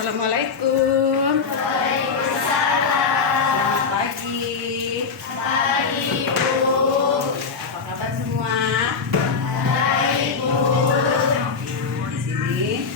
Assalamualaikum. Waalaikumsalam. Selamat pagi. Pagi, Bu. Apa kabar semua? Baik, Bu. Di sini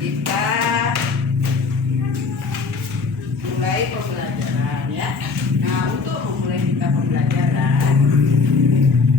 kita mulai pembelajaran ya. Nah, untuk memulai kita pembelajaran,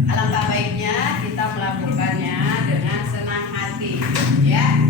alangkah baiknya kita melakukannya dengan senang hati, ya.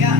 Yuk,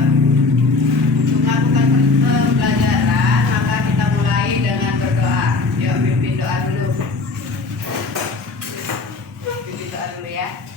untuk melakukan pembelajaran, maka kita mulai dengan berdoa. Yuk, pimpin doa dulu. Pimpin doa dulu ya.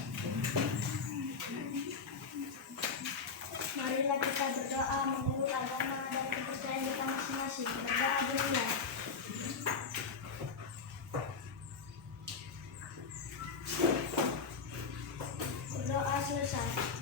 Marilah kita berdoa menurut agama dan kepercayaan kita masing-masing. Berdoa dulu ya. Berdoa selesai.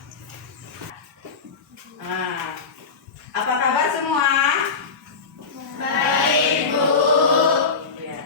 Nah, apa kabar semua? Baik, Bu. Ya.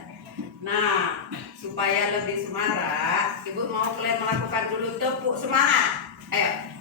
Nah, supaya lebih semarak, Ibu mau kalian melakukan dulu tepuk semangat. Ayo,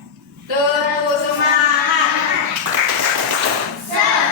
tepuk semangat. Iya.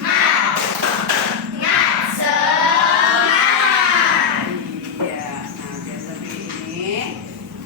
Nah,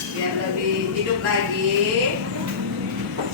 biar lebih hidup lagi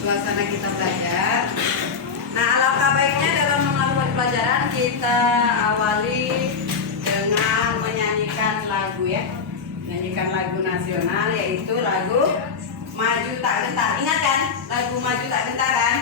suasana kita belajar. Nah, alangkah baiknya dalam melakukan pelajaran kita awali dengan menyanyikan lagu ya. Menyanyikan lagu nasional yaitu lagu Maju Tak Gentar. Ingat kan lagu Maju Tak Gentar kan?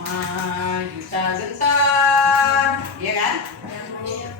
Maju Tak Gentar, iya kan? Iya.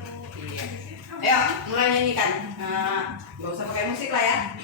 Ayo, mulai nyanyikan. Gak usah pakai musik lah ya.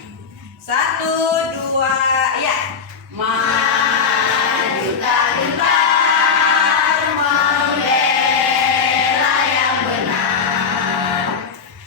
1, 2, ya. Maju tak gentar, membela yang benar.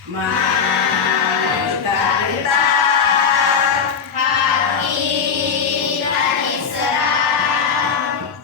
Maju tak gentar, Hak kita diserang.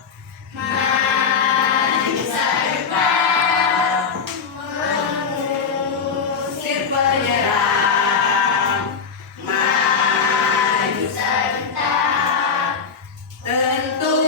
Maju serentak, usir penyerang. Maju serentak. tentu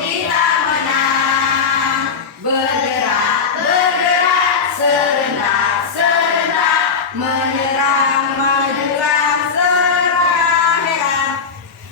kita menang. Bergerak, bergerak, serentak, serentak, menyerang, majulah, serang, ya kan?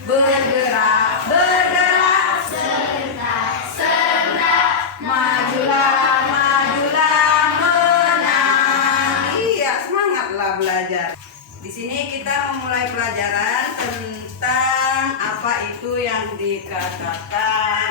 Bergerak, bergerak, Serentak, serentak. majulah, majulah, menang. Iya, semangatlah belajar. Di sini kita memulai pelajaran tentang apa itu yang dikatakan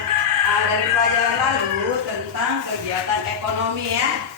dari pelajaran lalu tentang kegiatan ekonomi ya.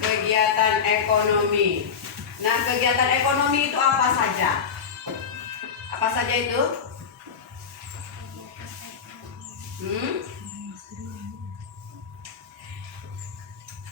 Kegiatan ekonomi. Nah, kegiatan ekonomi itu apa saja? Apa saja itu?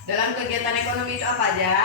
Dalam kegiatan ekonomi itu apa aja?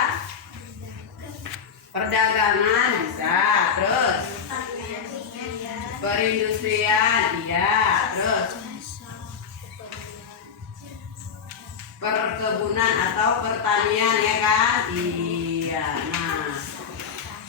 Perdagangan bisa, terus perindustrian, iya, terus perkebunan atau pertanian ya kan? Iya. Nah,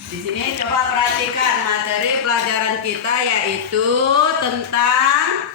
di sini coba perhatikan materi pelajaran kita yaitu tentang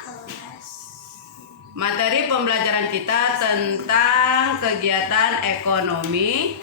materi pembelajaran kita tentang kegiatan ekonomi.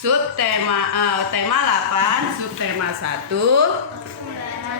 Subtema tema 8, subtema 1,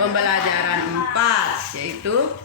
pembelajaran 4 yaitu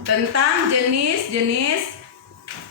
tentang jenis-jenis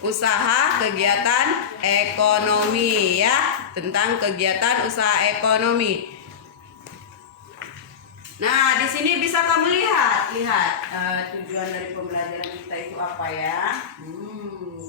usaha kegiatan ekonomi ya, tentang kegiatan usaha ekonomi. Nah, di sini bisa kamu lihat tujuan dari pembelajaran kita itu apa ya?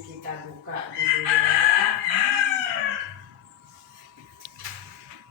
Kita buka dulu ya.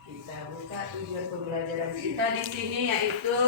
Kita buka tujuan pembelajaran kita di sini yaitu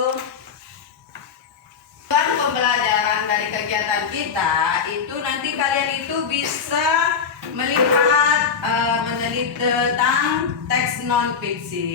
tujuan pembelajaran dari kegiatan kita itu nanti kalian itu bisa melihat meneliti tentang teks non fiksi.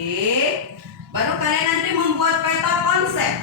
Baru kalian nanti membuat peta konsep.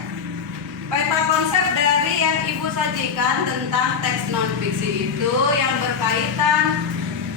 Peta konsep dari yang Ibu sajikan tentang teks non fiksi itu yang berkaitan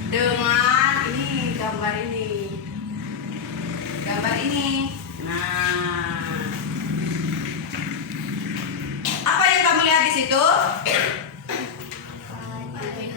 dengan ini gambar ini. Nah, apa yang kamu lihat di situ?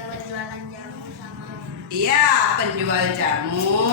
Penjualan jamu sama Iya, penjual jamu.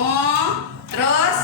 Terus?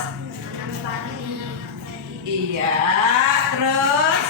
menanam padi. Iya, terus?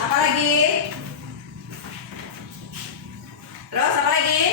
Apa lagi? Terus apa lagi?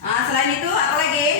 Nah, selain itu apa lagi?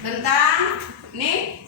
Tentang nih?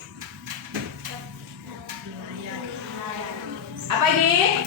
Apa ini?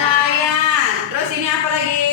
Nelayan. Terus ini apa lagi?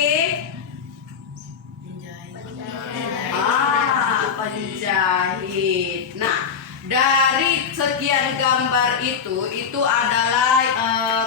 Penjahit. Nah, dari sekian gambar itu adalah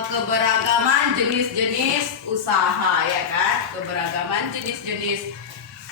keberagaman jenis-jenis usaha, ya kan? Keberagaman jenis-jenis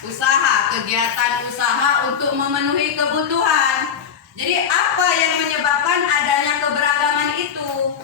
usaha, kegiatan usaha untuk memenuhi kebutuhan. Jadi apa yang menyebabkan adanya keberagaman itu?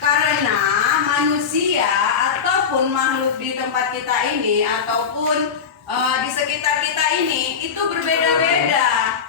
Karena manusia ataupun makhluk di tempat kita ini ataupun di sekitar kita ini itu berbeda-beda.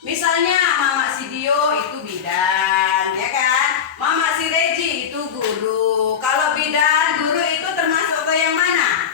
Misalnya Mama si Dio itu bidan, ya kan? Mama si Reji itu guru. Kalau bidan, guru itu termasuk ke yang mana?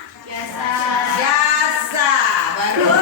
Jasa. Baru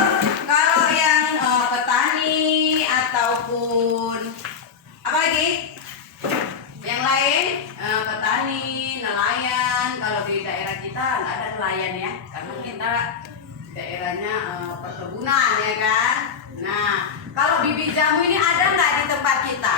kalau yang petani ataupun apa lagi? Yang lain petani, nelayan. Kalau di daerah kita nggak ada nelayan ya, karena kita daerahnya perkebunan, ya kan? Nah, kalau bibit jamu ini ada nggak di tempat kita?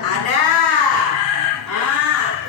Ada.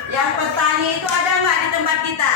Yang petani itu ada nggak di tempat kita?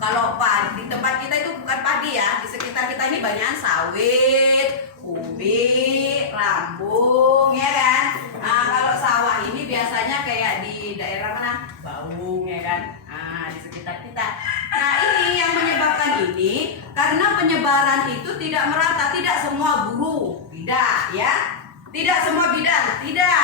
Kalau di tempat kita itu bukan padi ya, di sekitar kita ini banyak sawit, ubi, lambung, ya kan? Nah, kalau sawah ini biasanya kayak di daerah mana? Baung, ya kan? Nah, di sekitar kita. Nah, ini yang menyebabkan ini karena penyebaran itu tidak merata, tidak semua buruh, tidak ya. Tidak semua bidang, tidak.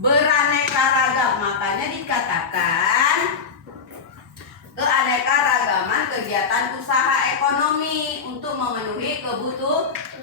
Beraneka ragam, makanya dikatakan keanekaragaman kegiatan usaha ekonomi untuk memenuhi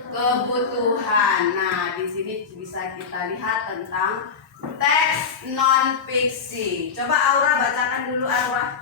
kebutuhan. Nah, di sini bisa kita lihat tentang teks non fiksi. Coba Aura bacakan dulu, Aura.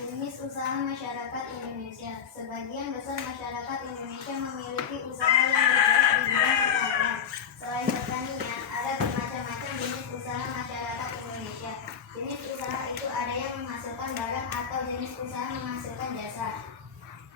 Jenis usaha masyarakat Indonesia. Sebagian besar masyarakat Indonesia memiliki usaha yang bergerak di bidang pertanian. Selain pertanian, ada bermacam-macam jenis usaha masyarakat Indonesia. Jenis usaha itu ada yang menghasilkan barang atau jenis usaha menghasilkan jasa.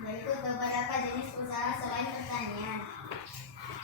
Berikut beberapa jenis usaha selain pertanian.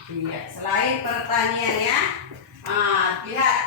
Iya, selain pertanian ya. Lihat.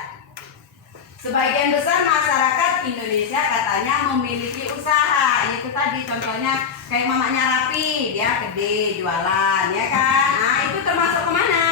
Sebagian besar masyarakat Indonesia katanya memiliki usaha. Itu tadi contohnya kayak mamanya Rapi, dia gede jualan, ya kan? Nah, itu termasuk kemana?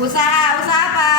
Usaha apa?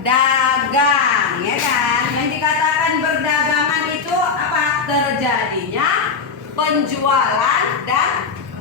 Dagang, ya kan? Yang dikatakan berdagangan itu apa? Terjadinya penjualan dan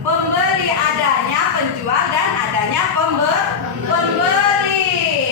pembeli, adanya penjual dan adanya pembeli.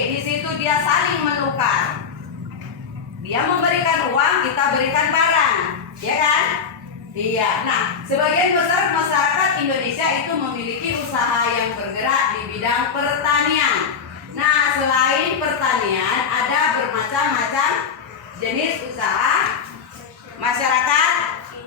Di situ dia saling menukar. Dia memberikan uang, kita berikan barang, ya kan? Iya. Nah, sebagian besar masyarakat Indonesia itu memiliki usaha yang bergerak di bidang pertanian. Nah, selain pertanian ada bermacam-macam jenis usaha masyarakat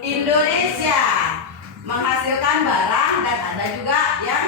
Indonesia menghasilkan barang dan ada juga yang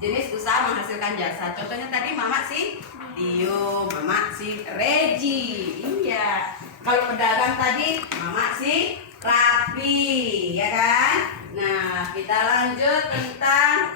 jenis usaha menghasilkan jasa. Contohnya tadi Mama si Tio, Mama si Reji. Iya. Kalau pedagang tadi Mama si Rapi, ya kan? Nah, kita lanjut tentang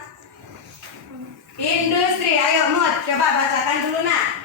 industri. Ayo Mut, coba bacakan dulu nak.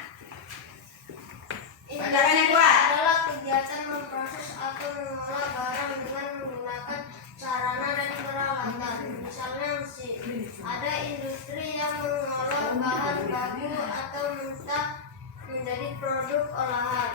Bacakan yang kuat. Adalah kegiatan memproses atau mengolah barang dengan menggunakan sarana dan peralatan. Misalnya mesin. Ada industri yang mengolah bahan baku atau mentah menjadi produk olahan.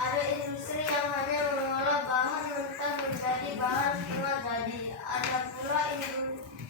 Ada industri yang hanya mengolah bahan mentah menjadi bahan setengah jadi. Ada pula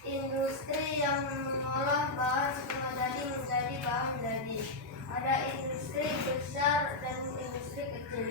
industri yang mengolah bahan setengah jadi menjadi bahan jadi. Ada industri besar dan industri kecil.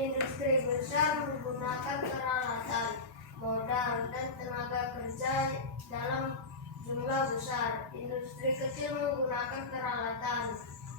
Industri besar menggunakan peralatan, modal, dan tenaga kerja dalam jumlah besar. besar. Industri kecil menggunakan peralatan,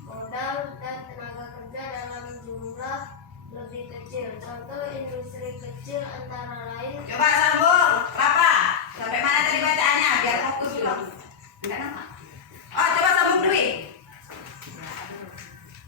modal, dan tenaga kerja dalam jumlah lebih kecil. Contoh industri kecil antara lain Coba sambung, Rapa. Sampai mana tadi bacaannya? Biar fokus dulu. Enggak nama. Oh, coba sambung Dwi.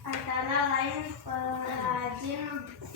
antara lain pengrajin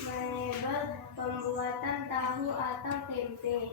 mebel, pembuatan tahu atau tempe,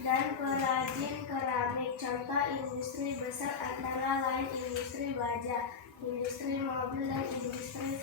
dan perajin keramik. Contoh industri besar antara lain industri baja, industri mobil, dan industri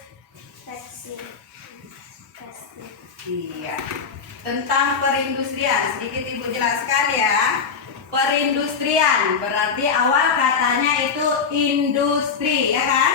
tekstil. Iya. Tentang perindustrian, sedikit Ibu jelaskan ya. Perindustrian berarti awal katanya itu industri, ya kan?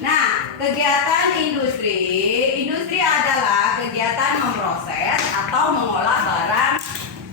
Nah, kegiatan industri adalah kegiatan memproses atau mengolah barang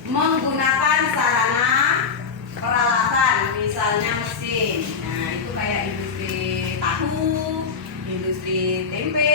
menggunakan sarana peralatan, misalnya mesin. Nah, itu kayak industri tahu, industri tempe.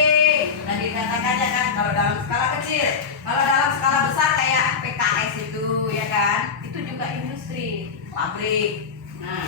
Tadi dikatakan ya kan, kalau dalam skala kecil, kalau dalam skala besar kayak PKS itu, ya kan? Itu juga industri, pabrik. Nah,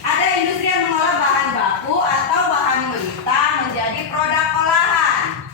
ada industri yang mengolah bahan baku atau bahan mentah menjadi produk olahan.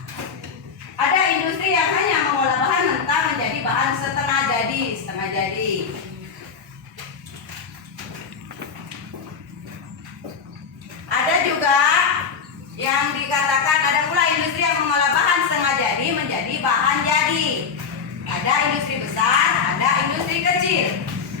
Ada industri yang hanya mengolah bahan mentah menjadi bahan setengah jadi. Ada juga yang dikatakan ada pula industri yang mengolah bahan setengah jadi menjadi bahan jadi. Ada industri besar, ada industri kecil.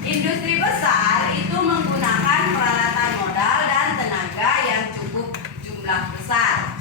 Industri besar itu menggunakan peralatan modal dan tenaga yang cukup jumlah besar.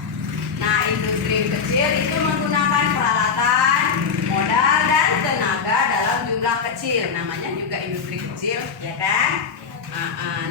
Nah, industri kecil itu menggunakan peralatan modal dan tenaga dalam jumlah kecil. Namanya juga industri kecil, ya kan?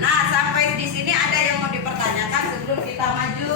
Nah, sampai di sini ada yang mau dipertanyakan sebelum kita maju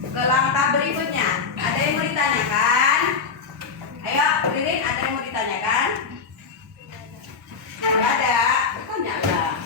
ke langkah berikutnya. Ada yang mau ditanyakan? Ayo, Lirin, ada yang mau ditanyakan? Tidak ada, tanyalah.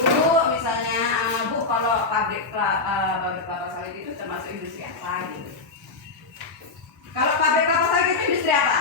Bu, misalnya, Bu, kalau pabrik kelapa sawit itu termasuk industri apa gitu? Kalau pabrik kelapa sawit itu industri apa?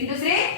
Industri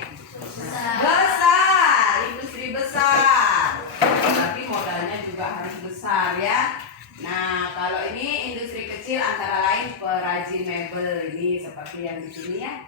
besar, industri besar. Berarti modalnya juga harus besar ya. Nah, kalau ini industri kecil antara lain perajin mebel, ini seperti yang di sini ya.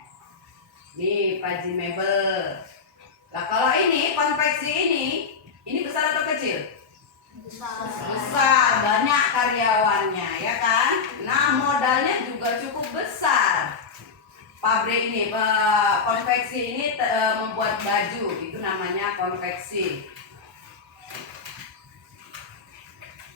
Nih, perajin mebel. Nah, kalau ini konveksi ini besar atau kecil? Besar, banyak karyawannya ya kan. Nah, modalnya juga cukup besar. Pabrik ini, konveksi ini membuat baju, itu namanya konveksi.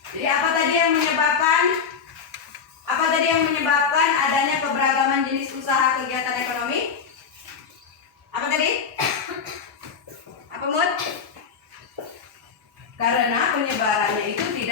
Jadi apa tadi yang menyebabkan adanya keberagaman jenis usaha kegiatan ekonomi? Apa tadi? Apa Mut? Karena penyebarannya itu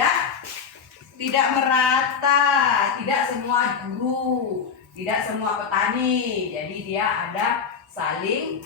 tidak merata, tidak semua guru, tidak semua petani. Jadi dia ada saling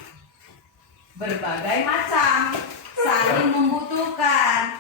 berbagai macam, saling membutuhkan.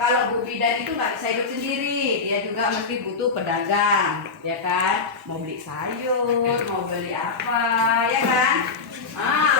Kalau Bu Bidan itu nggak bisa hidup sendiri, dia juga mesti butuh pedagang, ya kan? Mau beli sayur, mau beli apa, ya kan?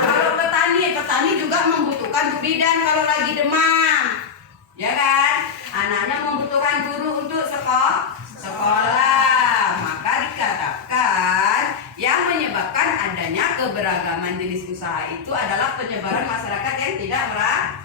Kalau petani juga membutuhkan Bu Bidan kalau lagi demam, ya kan? Anaknya membutuhkan guru untuk sekolah. Maka dikatakan yang menyebabkan adanya keberagaman jenis usaha itu adalah penyebaran masyarakat yang tidak merata.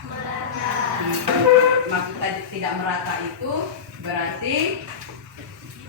Maksud tadi tidak merata itu berarti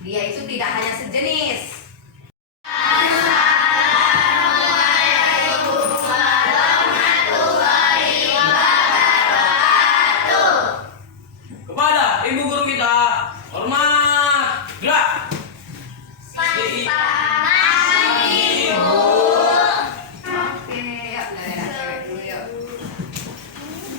dia itu tidak hanya sejenis. Assalamualaikum warahmatullahi wabarakatuh. Kepada ibu guru kita, hormat, gerak.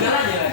Tinggal aja.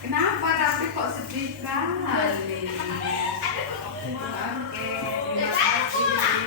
Kenapa Raffi kok sedih kali? Oke, terima Udah kasih. pulang.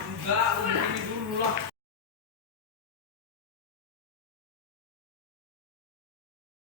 Enggak, ini dulu lah.